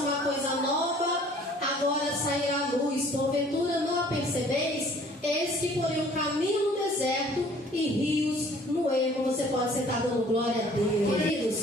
faço uma coisa nova, agora sairá a luz. Porventura não a percebeis? Eis que porém um caminho no deserto e rios no ermo. Você pode sentar dando glória a Deus. Queridos,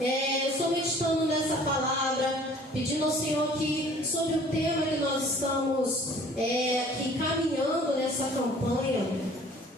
eu estou meditando nessa palavra, pedindo ao Senhor que, sobre o tema que nós estamos aqui caminhando nessa campanha,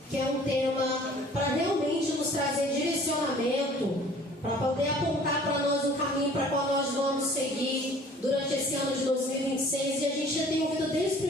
que é um tema para realmente nos trazer direcionamento, para poder apontar para nós o caminho para qual nós vamos seguir durante esse ano de 2026. E a gente já tem ouvido desde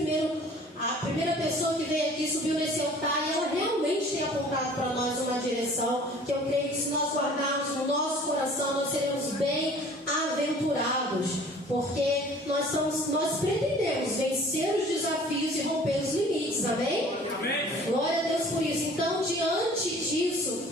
a primeira pessoa que veio aqui, subiu nesse altar, e ela realmente tem apontado para nós uma direção, que eu creio que se nós guardarmos no nosso coração, nós seremos bem-aventurados, porque nós pretendemos vencer os desafios e romper os limites, amém? Amém. Glória a Deus por isso. Então, diante disso,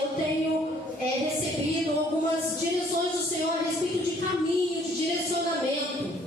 eu tenho recebido algumas direções do Senhor a respeito de caminho, de direcionamento.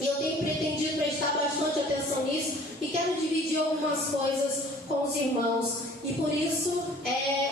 E eu tenho pretendido prestar bastante atenção nisso e quero dividir algumas coisas com os irmãos. E por isso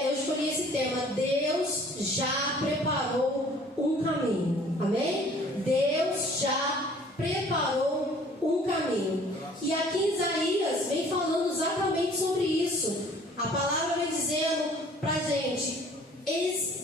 eu escolhi esse tema: Deus já preparou um caminho. Amém? Deus já preparou um caminho. E aqui em Isaías vem falando exatamente sobre isso. A palavra vem dizendo pra gente: eis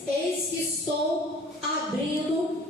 que estou abrindo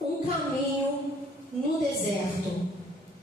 um caminho no deserto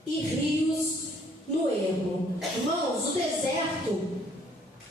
e rios no ermo. Irmãos, o deserto,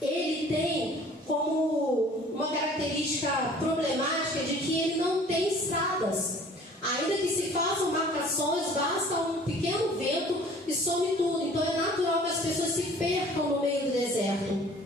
ele tem como uma característica problemática de que ele não tem estradas. Ainda que se façam marcações, basta um pequeno vento e some tudo. Então é natural que as pessoas se percam no meio do deserto.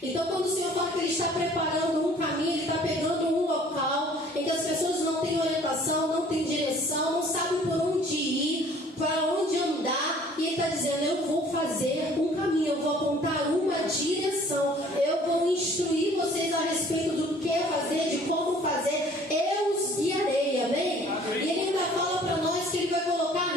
Então, quando o Senhor fala que Ele está preparando um caminho, Ele está pegando um local em que as pessoas não têm orientação, não têm direção, não sabem por onde ir, para onde andar, e Ele está dizendo: eu vou fazer um caminho, eu vou apontar uma direção, eu vou instruir vocês a respeito do que fazer, de como fazer, eu os guiarei, amém? E Ele ainda fala para nós que Ele vai colocar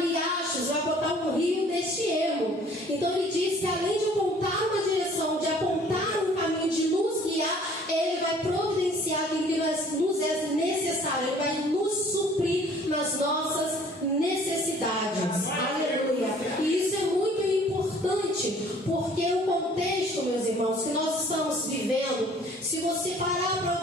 riachos, vai botar um rio neste ermo. Então Ele diz que além de apontar uma direção, de apontar um caminho, de nos guiar, Ele vai providenciar aquilo que nos é necessário, Ele vai nos suprir nas nossas necessidades. Aleluia! E isso é muito importante, porque o contexto, meus irmãos, que nós estamos vivendo, se você parar para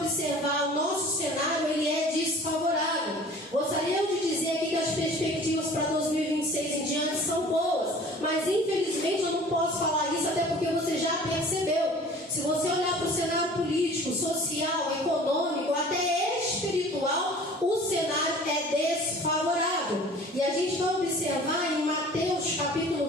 observar o nosso cenário, ele é desfavorável. Gostaria de dizer aqui que as perspectivas para 2026 em diante são boas, mas infelizmente eu não posso falar isso, até porque você já percebeu. Se você olhar para o cenário político, social, econômico, até espiritual, o cenário é desfavorável. E a gente vai observar em Mateus capítulo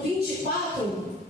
24,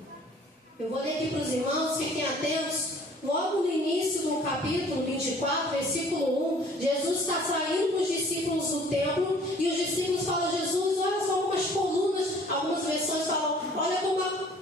eu vou ler aqui para os irmãos, fiquem atentos. Logo no início do capítulo 24, versículo 1, Jesus está saindo com os discípulos do templo, e os discípulos falam: Jesus, olha só umas colunas. Algumas versões falam: olha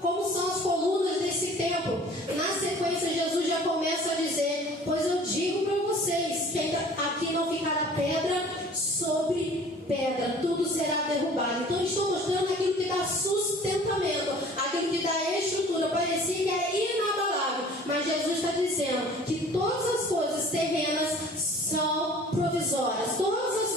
como são as colunas desse templo. Na sequência, Jesus já começa a dizer: pois eu digo para vocês que aqui não ficará pedra sobre pedra, tudo será derrubado. Então estou mostrando aquilo que dá sustentamento, aquilo que dá estrutura. Parecia que era inabalável, mas Jesus está dizendo que todas as coisas terrenas são provisórias, todas as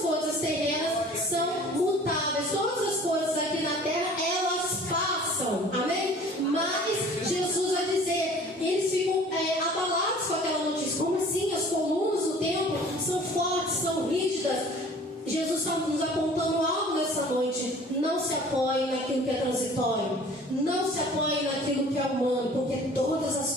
coisas terrenas são mutáveis, todas as coisas aqui na terra, elas passam, amém? Mas Jesus vai dizer, eles ficam abalados com aquela notícia. Como assim? As colunas do templo são fortes, são rígidas. Jesus está nos apontando algo nessa noite. Não se apoie naquilo que é transitório, não se apoie naquilo que é humano, porque todas as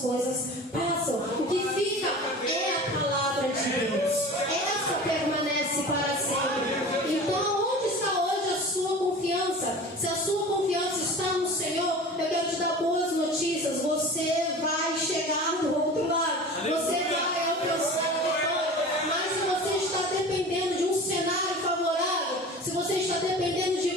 coisas passam. O que fica é a palavra de Deus, essa permanece para sempre. Então, onde está hoje a sua confiança? Se a sua confiança está no Senhor, eu quero te dar boas notícias. Você vai chegar do outro lado, você vai alcançar a vitória. Mas se você está dependendo de um cenário favorável, se você está dependendo de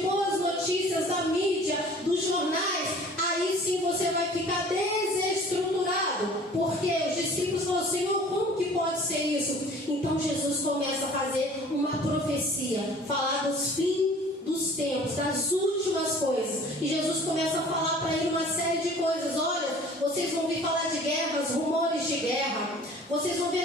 boas notícias da mídia, dos jornais, aí sim você vai ficar desestruturado, porque os discípulos falam: Senhor, como que pode ser isso? Então Jesus começa a fazer uma profecia, falar dos fins dos tempos, das últimas coisas, e Jesus começa a falar para ele uma série de coisas. Olha, vocês vão ouvir falar de guerras, rumores de guerra, vocês vão ver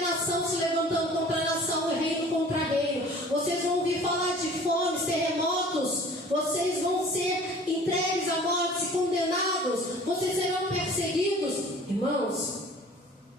nação se levantando contra nação, reino contra reino, vocês vão ouvir falar de fomes, terremotos, vocês vão ser entregues à morte e condenados, vocês serão perseguidos. Irmãos,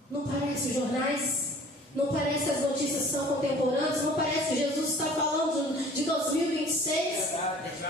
não parece os jornais? Não parece as notícias são contemporâneas? Não parece que Jesus está falando de 2026?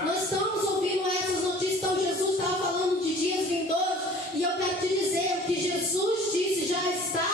Nós estamos ouvindo essas notícias, então Jesus estava falando de dias vindouros, e eu quero te dizer, o que Jesus disse já está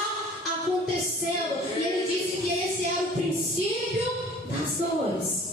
acontecendo, e Ele disse que esse era o princípio das dores.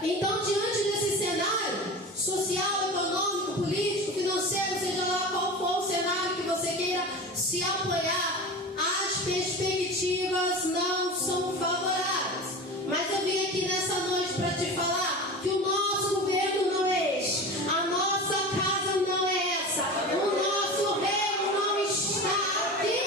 Então, diante desse cenário social, econômico, político, financeiro, seja lá qual for o cenário que você queira se apoiar, as perspectivas não são favoráveis. Mas eu vim aqui nessa noite para te falar que o nosso governo não é este, a nossa casa não é essa, o nosso reino não está aqui.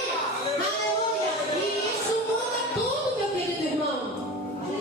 Aleluia! E isso muda tudo, meu querido irmão.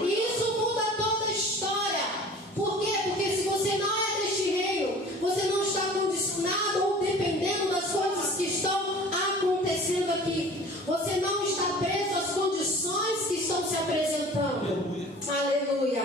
Isso muda toda a história. Por quê? Porque se você não é deste reino, você não está condicionado ou dependendo das coisas que estão acontecendo aqui. Você não está preso às condições que estão se apresentando. Aleluia.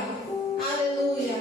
Aleluia.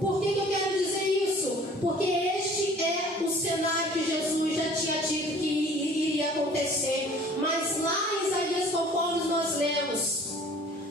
Por que eu quero dizer isso? Porque este é o cenário que Jesus já tinha dito que iria acontecer. Mas lá em Isaías, conforme nós lemos,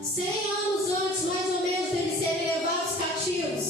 100 anos antes, mais ou menos, deles serem levados cativos,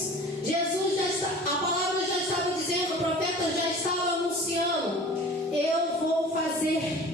Jesus já está, a palavra já estava dizendo, o profeta já estava anunciando: eu vou fazer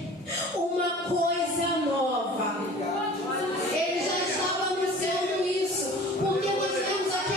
uma coisa nova. Ele já estava anunciando isso, porque nós temos aqui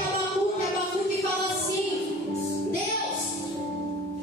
Abacuque fala assim: Deus,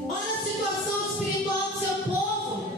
olha a situação espiritual do seu povo.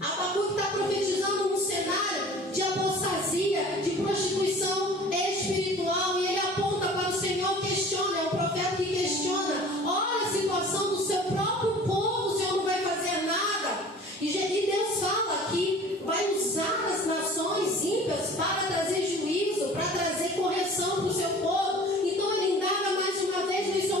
Abacuque está profetizando um cenário de apostasia, de prostituição espiritual, e ele aponta para o Senhor, questiona, é o profeta que questiona: olha a situação do seu próprio povo, o Senhor não vai fazer nada. E Deus fala que vai usar as nações ímpias para trazer juízo, para trazer correção para o seu povo. Então ele indaga mais uma vez: ele só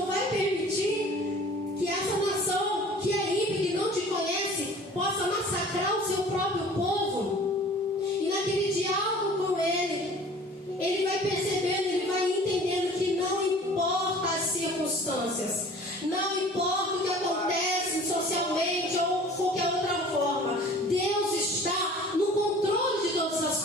vai permitir que essa nação que é ímpia, que não te conhece, possa massacrar o seu próprio povo. E naquele diálogo com ele vai percebendo, ele vai entendendo que não importa as circunstâncias, não importa o que acontece socialmente ou qualquer outra forma, Deus está no controle de todas as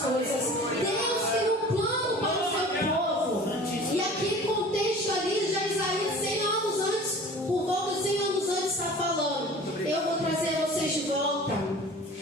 coisas. Deus tem um plano para o seu povo. E aquele contexto ali, já Isaías 100 anos antes, por volta de 100 anos antes, está falando: eu vou trazer vocês de volta,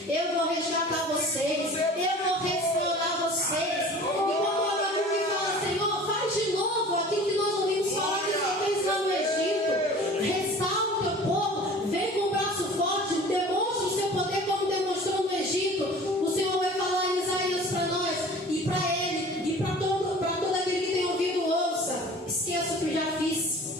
eu vou resgatar vocês, eu vou restaurar vocês. E quando Abacuque fala: Senhor, faz de novo aquilo que nós ouvimos falar que você fez lá no Egito, restaura o teu povo, vem com o braço forte, demonstra o seu poder como demonstrou no Egito. O Senhor vai falar em Isaías para nós, e para ele, e para todo aquele que tem ouvido, ouça: esqueça o que já fiz,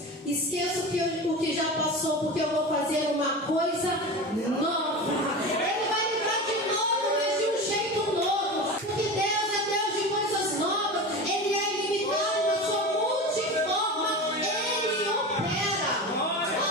esqueça o que já passou, porque eu vou fazer uma coisa nova. Ele vai livrar de novo, mas de um jeito novo, porque Deus é Deus de coisas novas. Ele é ilimitado na sua multiforma, Ele opera.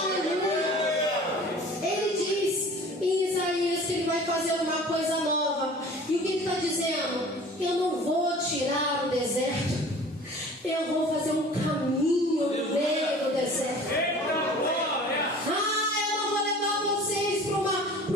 Aleluia. Ele diz em Isaías que Ele vai fazer uma coisa nova. E o que Ele está dizendo? Eu não vou tirar o deserto, eu vou fazer um caminho no meio do deserto. Eu não vou levar vocês para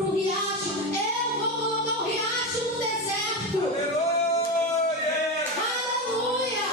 um riacho, eu vou colocar o riacho no deserto. Aleluia!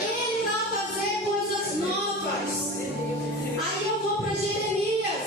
Ele vai fazer coisas novas. Aí eu vou para Jeremias,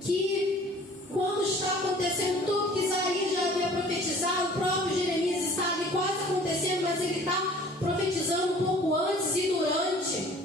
que quando está acontecendo tudo que Isaías já havia profetizado, o próprio Jeremias está ali quase acontecendo, mas ele está profetizando um pouco antes e durante.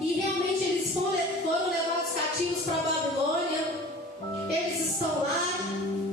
E realmente eles foram levados cativos para a Babilônia. Eles estão lá,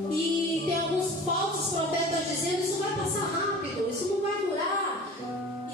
e tem alguns falsos profetas dizendo: isso vai passar rápido, isso não vai durar.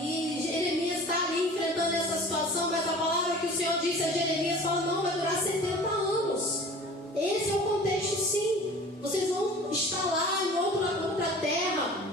E Jeremias está ali enfrentando essa situação, mas a palavra que o Senhor disse a Jeremias fala: não, vai durar 70 anos. Esse é o contexto, sim. Vocês vão estar lá em outra terra,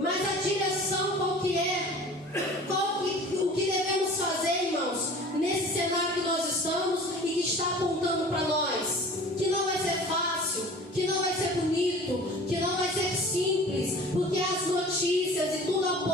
mas a direção qual que é? O que devemos fazer, irmãos, nesse cenário que nós estamos e que está apontando para nós? Que não vai ser fácil, que não vai ser bonito, que não vai ser simples, porque as notícias e tudo aponta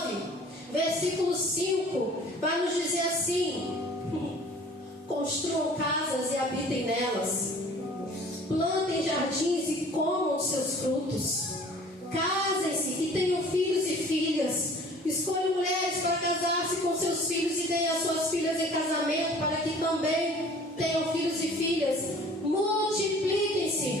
e tenham filhos e filhas. Escolham mulheres para casar-se com seus filhos e deem as suas filhas em casamento, para que também tenham filhos e filhas. Multipliquem-se,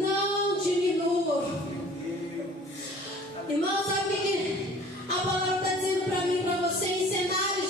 não diminuam. Irmão, sabe o que a palavra está dizendo para mim e para você? Em cenários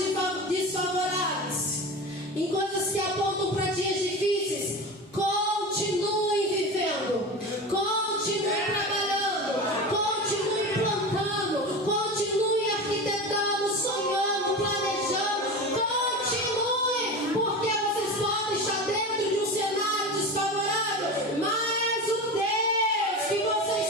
desfavoráveis, em coisas que apontam para dias difíceis, continuem vivendo, continuem trabalhando, continuem plantando, continuem arquitetando, sonhando, planejando, continuem, porque vocês podem estar dentro de um cenário desfavorável, mas o Deus que vocês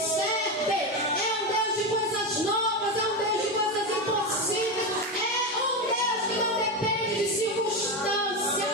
servem é um Deus de coisas novas, é um Deus de coisas impossíveis, é um Deus que não depende de circunstâncias.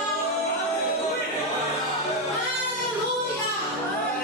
Aleluia!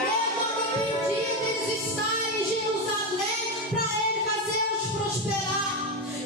Deus não dependia deles estarem em Jerusalém para Ele fazê-los prosperar.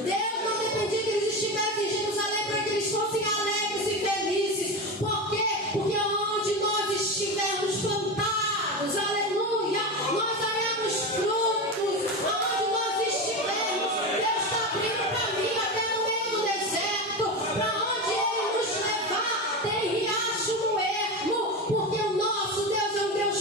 Deus não dependia que eles estivessem em Jerusalém para que eles fossem alegres e felizes. Por quê? Porque onde nós estivermos plantados, aleluia, nós daremos frutos. Aonde nós estivermos, Deus está abrindo caminho até no meio do deserto. Para onde Ele nos levar, tem riacho no ermo, porque o nosso Deus é um Deus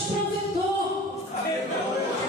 provedor.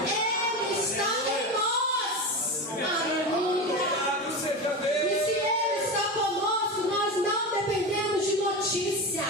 Ele está em nós. Aleluia. E se Ele está conosco, nós não dependemos de notícia,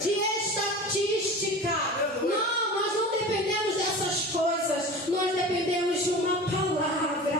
de estatística. Não, nós não dependemos dessas coisas. Nós dependemos de uma palavra,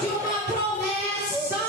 de uma promessa.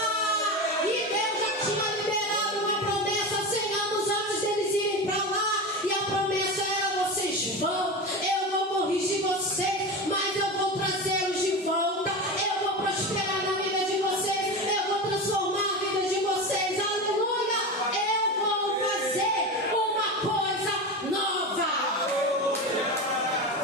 E Deus já tinha liberado uma promessa 100 anos antes deles irem para lá. E a promessa era: vocês vão, eu vou corrigir vocês, mas eu vou trazê-los de volta. Eu vou prosperar na vida de vocês, eu vou transformar a vida de vocês. Aleluia! Eu vou fazer uma coisa nova.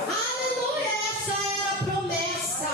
Aleluia! Essa era a promessa.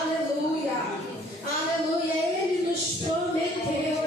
Aleluia! Aleluia! Ele nos prometeu.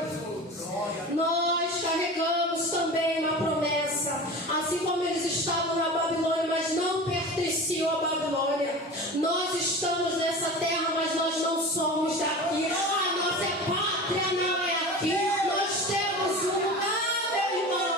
Nós carregamos também uma promessa. Assim como eles estavam na Babilônia, mas não pertenciam à Babilônia. Nós estamos nessa terra, mas nós não somos daqui. A nossa pátria não é aqui. Nós temos um lugar, meu irmão.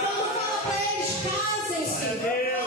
Quando fala para eles: casem-se,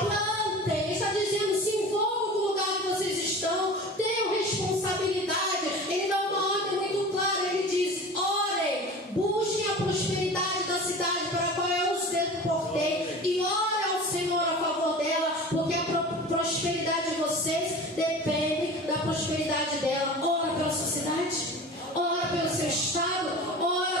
plantem, está dizendo: se envolvam com o lugar que vocês estão, tenham responsabilidade. Ele dá uma ordem muito clara. Ele diz: orem, busquem a prosperidade da cidade para a qual eu os deportei, e orem ao Senhor a favor dela, porque a prosperidade de vocês depende da prosperidade dela. Ora pela sua cidade, ora pelo seu estado, ora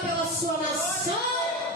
pela sua nação.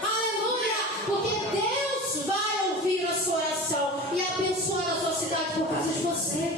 Aleluia! Porque Deus vai ouvir a sua oração e abençoar a sua cidade por causa de você,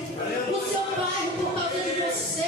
o seu bairro por causa de você.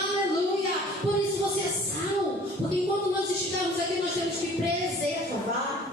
Aleluia! Por isso você é sal, porque enquanto nós estivermos aqui, nós temos que preservar.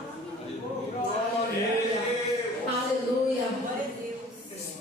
Aleluia!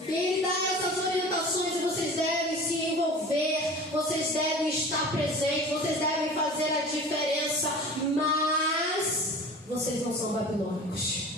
Ele dá essas orientações e vocês devem se envolver, vocês devem estar presentes, vocês devem fazer a diferença, mas vocês não são babilônicos.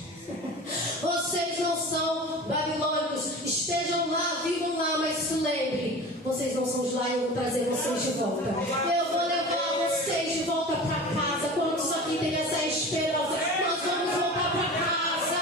Vocês não são babilônicos. Estejam lá, vivam lá, mas se lembre, vocês não são de lá e eu vou trazer vocês de volta. Eu vou levar vocês de volta para casa. Quantos aqui tem essa esperança? Nós vamos voltar para casa.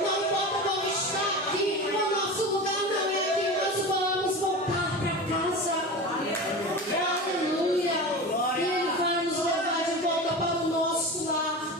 Não importa como está aqui, o nosso lugar não é aqui. Nós vamos voltar para casa. Aleluia. E Ele vai nos levar de volta para o nosso lar.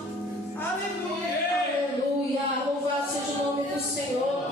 Aleluia. Louvado seja o nome do Senhor.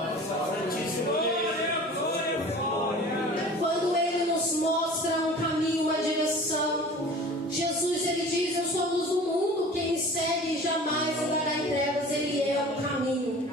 Quando Ele nos mostra um caminho, uma direção, Jesus, Ele diz: eu sou a luz do mundo, quem me segue jamais andará em trevas. Ele é o caminho.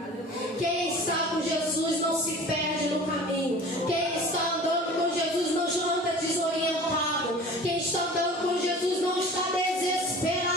Quem está com Jesus não se perde no caminho. Quem está andando com Jesus não anda desorientado. Quem está andando com Jesus não está desesperado.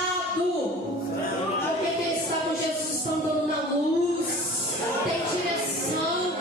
Porque quem está com Jesus está andando na luz, tem direção.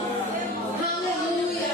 Aleluia.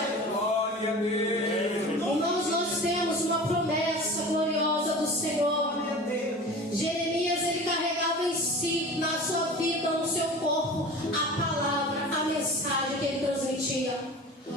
Irmãos, nós temos uma promessa gloriosa do Senhor. Jeremias, ele carregava em si, na sua vida, no seu corpo, a palavra, a mensagem que ele transmitia.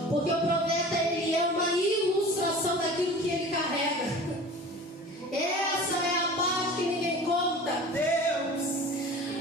Porque o profeta, ele é uma ilustração daquilo que ele carrega. Essa é a parte que ninguém conta. Deus!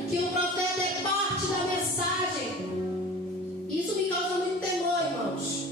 Que o profeta é parte da mensagem. Isso me causa muito temor, irmãos.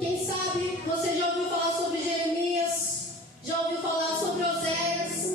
Quem sabe você já ouviu falar sobre Jeremias, já ouviu falar sobre Oséias.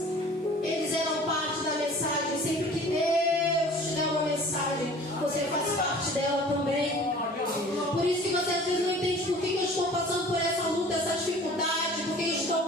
Eles eram parte da mensagem. Sempre que Deus te dá uma mensagem, você faz parte dela também. Por isso que você às vezes não entende por que eu estou passando por essa luta, essa dificuldade, por que eu estou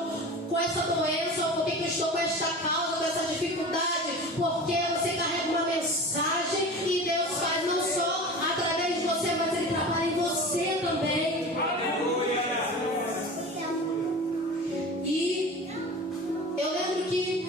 com essa doença, ou por que eu estou com esta causa, com essa dificuldade. Porque você carrega uma mensagem e Deus faz não só através de você, mas Ele trabalha em você também. E eu lembro que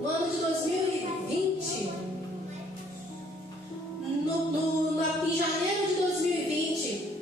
no ano de 2020, em janeiro de 2020,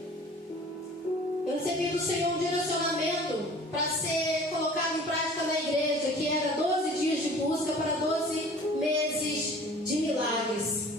eu recebi do Senhor um direcionamento para ser colocado em prática na igreja, que era 12 dias de busca para 12 meses de milagres.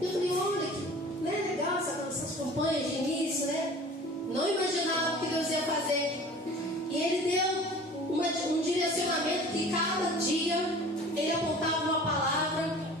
Eu falei, olha, que legal essas campanhas de início, né? Não imaginava o que Deus ia fazer. E Ele deu um direcionamento que cada dia Ele apontava uma palavra.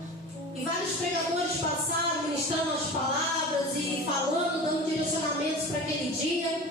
E vários pregadores passaram ministrando as palavras e falando, dando direcionamentos para aquele dia.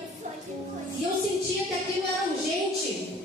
E eu sentia que aquilo era urgente.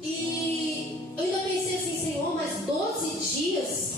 E eu ainda pensei assim, Senhor, mas 12 dias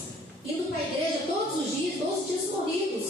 indo para a igreja todos os dias, 12 dias corridos.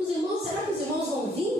Os irmãos, será que os irmãos vão vir?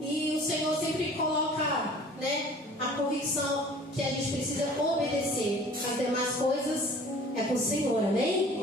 E o Senhor sempre coloca, né, a convicção que a gente precisa obedecer. As demais coisas é com o Senhor, amém?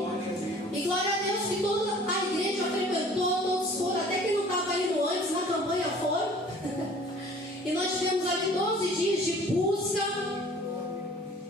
E glória a Deus que toda a igreja frequentou, todos foram, até quem não estava indo antes na campanha foram. E nós tivemos ali 12 dias de busca.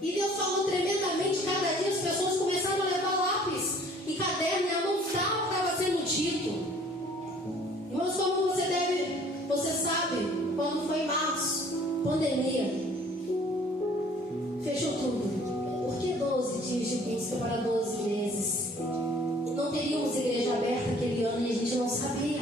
E Deus falou tremendamente. Cada dia as pessoas começaram a levar lápis e caderno e anotar o que estava sendo dito. Irmãos, como você sabe, quando foi em março, pandemia, fechou tudo. Por que 12 dias de busca para 12 meses? Não teríamos igreja aberta aquele ano e a gente não sabia.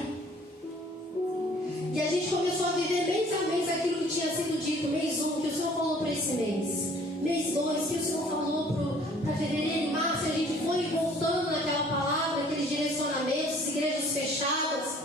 E a gente começou a viver mês a mês aquilo que tinha sido dito. Mês 1, que o Senhor falou para esse mês. Mês 2, que o Senhor falou para fevereiro e março. A gente foi voltando naquela palavra, aqueles direcionamentos, igrejas fechadas.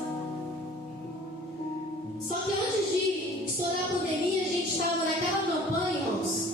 Só que antes de estourar a pandemia, a gente estava naquela campanha, irmãos.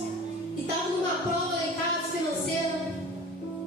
E estava numa prova lá em casa financeira.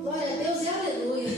Glória a Deus e aleluia.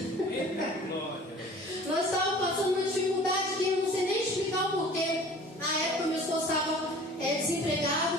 Nós estávamos passando uma dificuldade que eu não sei nem explicar o porquê. Na época, meu esposo estava desempregado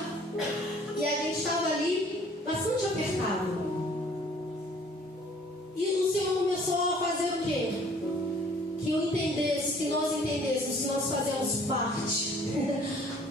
e a gente estava ali bastante apertado. E o Senhor começou a fazer o quê? Que eu entendesse, que nós entendêssemos que nós fazemos parte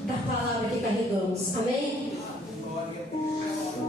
da palavra que carregamos. Amém?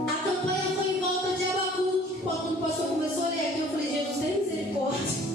A campanha foi em volta de Abacuque. Quando o pastor começou a ler aqui, eu falei, Jesus, tem misericórdia.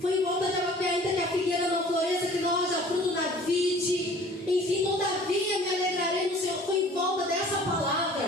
Foi em volta de Abacuque, ainda que a figueira não floresça, que não haja fruto na vide. Enfim, todavia me alegrarei no Senhor. Foi em volta dessa palavra.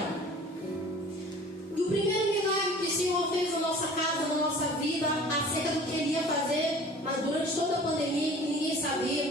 E o primeiro milagre que o Senhor fez na nossa casa, na nossa vida, acerca do que Ele ia fazer, mas durante toda a pandemia, que ninguém sabia,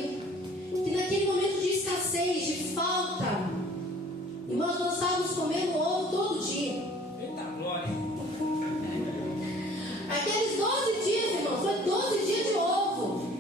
que naquele momento de escassez, de falta, irmãos, nós estávamos comendo ovo todo dia. Eita glória! Aqueles 12 dias, irmãos, foi 12 dias de ovo.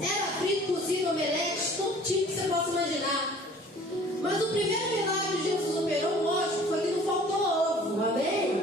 Era frito, cozido, omelete, todo tipo que você possa imaginar. Mas o primeiro milagre que Jesus operou, lógico, foi que não faltou ovo. Amém?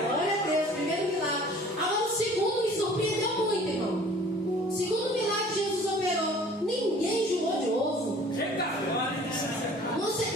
Glória a Deus, primeiro milagre. Agora o segundo me surpreendeu muito, irmão. O segundo milagre que Jesus operou, ninguém enjoou de ovo. Eita glória!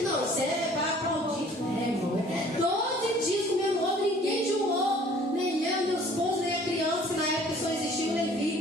Não, você vai aplaudir. Irmão. 12 dias comendo ovo, ninguém enjoou. Nem eu, meu esposo, nem a criança, que na época só existia o Levi.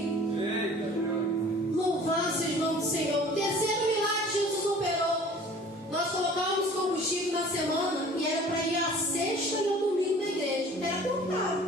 Louvado seja o nome do Senhor. O terceiro milagre que Jesus operou. Nós colocávamos combustível na semana e era para ir à sexta e ao domingo na igreja. Era contado.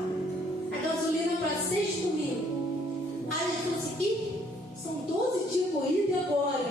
A gasolina para sexta e domingo. Aí a gente falou assim, ih, são 12 dias corridos e agora?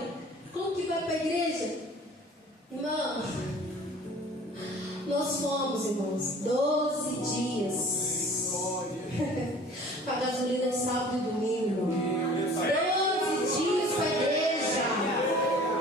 Como que vai para a igreja? Irmão, nós fomos, irmãos, 12 dias. para gasolina de sábado e domingo. 12 dias para a igreja.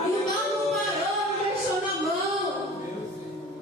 E o mar não parou, não deixou na mão.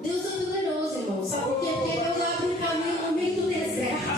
Deus é poderoso, irmão. Sabe por quê? Porque Deus abre um caminho no meio do deserto.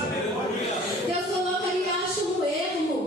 Deus coloca riacho no ermo.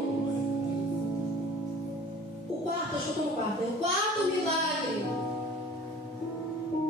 O quarto, acho que eu estou no quarto. O quarto milagre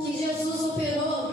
que Jesus operou.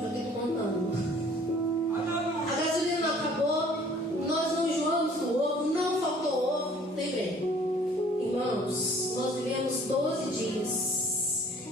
Já estou contando. A gasolina não acabou. Nós não enjoamos do ovo. Não faltou ovo. Lembrei. Irmãos, nós vivemos 12 dias.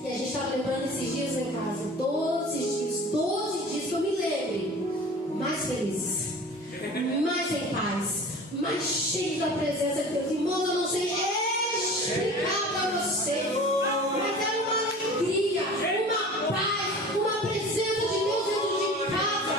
E a gente estava lembrando esses dias em casa. 12 dias que eu me lembre. Mais felizes. Mais em paz. Mais cheios da presença de Deus. Irmãos, eu não sei explicar para você. Mas era uma alegria, uma paz, uma presença de Deus dentro de casa.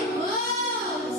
Irmãos,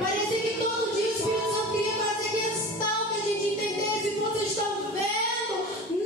parecia que todo dia o Espírito Santo queria fazer questão que a gente entendesse que vocês estão vendo.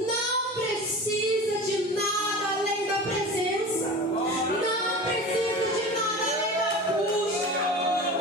Não precisa de nada além da presença. Não precisa de nada além da busca.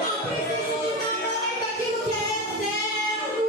Não precisa de nada além daquilo que é eterno.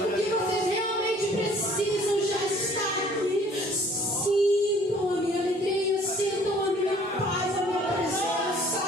O que vocês realmente precisam já está aqui. Sintam a minha alegria, sintam a minha paz, a minha presença.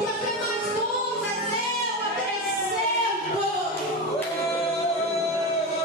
E até mais coisas eu acrescento.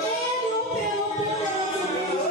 Ele operou poderosamente.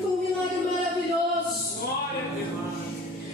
Foi um milagre maravilhoso.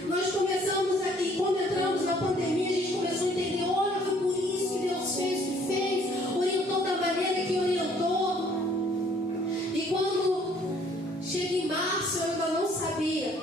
Nós começamos aqui, quando entramos na pandemia, a gente começou a entender, olha, foi por isso que Deus fez o que fez, orientou da maneira que orientou. E quando chega em março, eu ainda não sabia.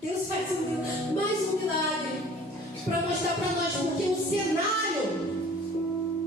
Deus faz mais um milagre para mostrar para nós, porque o cenário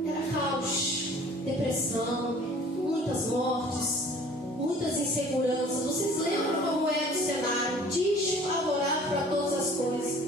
era caos, depressão, muitas mortes, muitas inseguranças. Vocês lembram como era o cenário? Desfavorável para todas as coisas.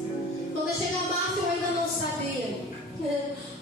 Quando chega março, eu ainda não sabia.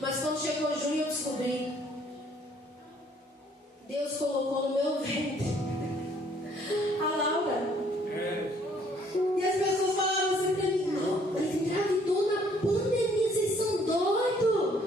Mas quando chegou junho, eu descobri. Deus colocou no meu ventre a Laura. E as pessoas falavam assim para mim: não, mas engravidou na pandemia, vocês são doidos.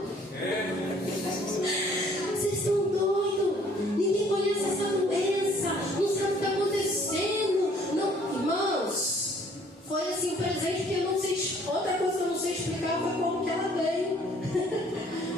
Vocês são doidos. Ninguém conhece essa doença. Não sabe o que está acontecendo. Não, irmãos, foi assim um presente que eu não sei. Outra coisa que eu não sei explicar foi como que ela veio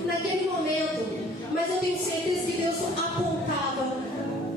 naquele momento. Mas eu tenho certeza que Deus apontava.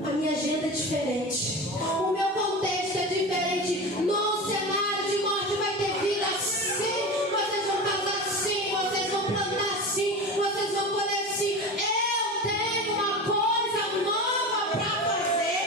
A minha agenda é diferente. O meu contexto é diferente. No cenário de morte vai ter vida sim. Vocês vão casar sim. Vocês vão plantar sim. Vocês vão colher sim. Eu tenho uma coisa nova para fazer.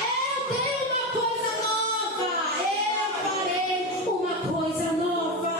Eu tenho uma coisa nova. Eu farei uma coisa nova.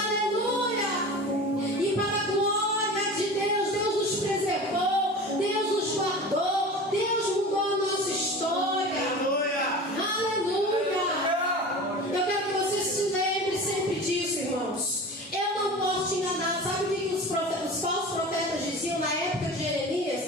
Aleluia. E para a glória de Deus, Deus nos preservou. Deus nos guardou. Deus mudou a nossa história. Aleluia. Eu quero que você se lembre sempre disso, irmãos. Eu não posso te enganar. Sabe o que os falsos profetas diziam na época de Jeremias?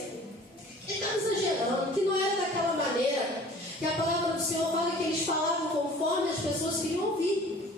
Ele estava exagerando, que não era daquela maneira. Que a palavra do Senhor fala que eles falavam conforme as pessoas queriam ouvir.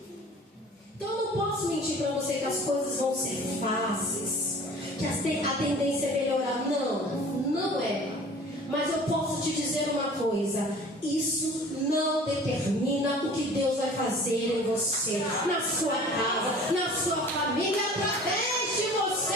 Então eu não posso mentir para você que as coisas vão ser fáceis, que a tendência é melhorar. Não é. Mas eu posso te dizer uma coisa: isso não determina o que Deus vai fazer em você, na sua casa, na sua família, através de você.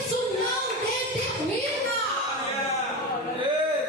Isso não determina.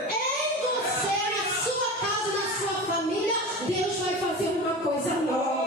Em você, na sua casa, na sua família, Deus vai fazer uma coisa nova.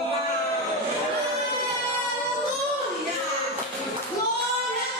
Aleluia! Glória a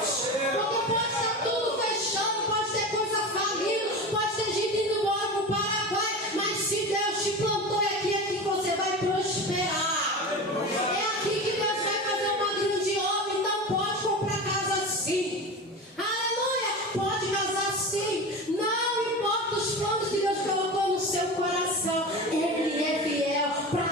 Deus! Porque pode estar tudo fechando, pode ter coisa falindo, pode ter gente indo embora para o Paraguai, mas se Deus te plantou aqui, é aqui que você vai prosperar. É aqui que Deus vai fazer uma grande obra. Então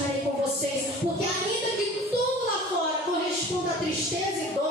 estarei com vocês. Porque ainda que tudo lá fora corresponda a tristeza e dor,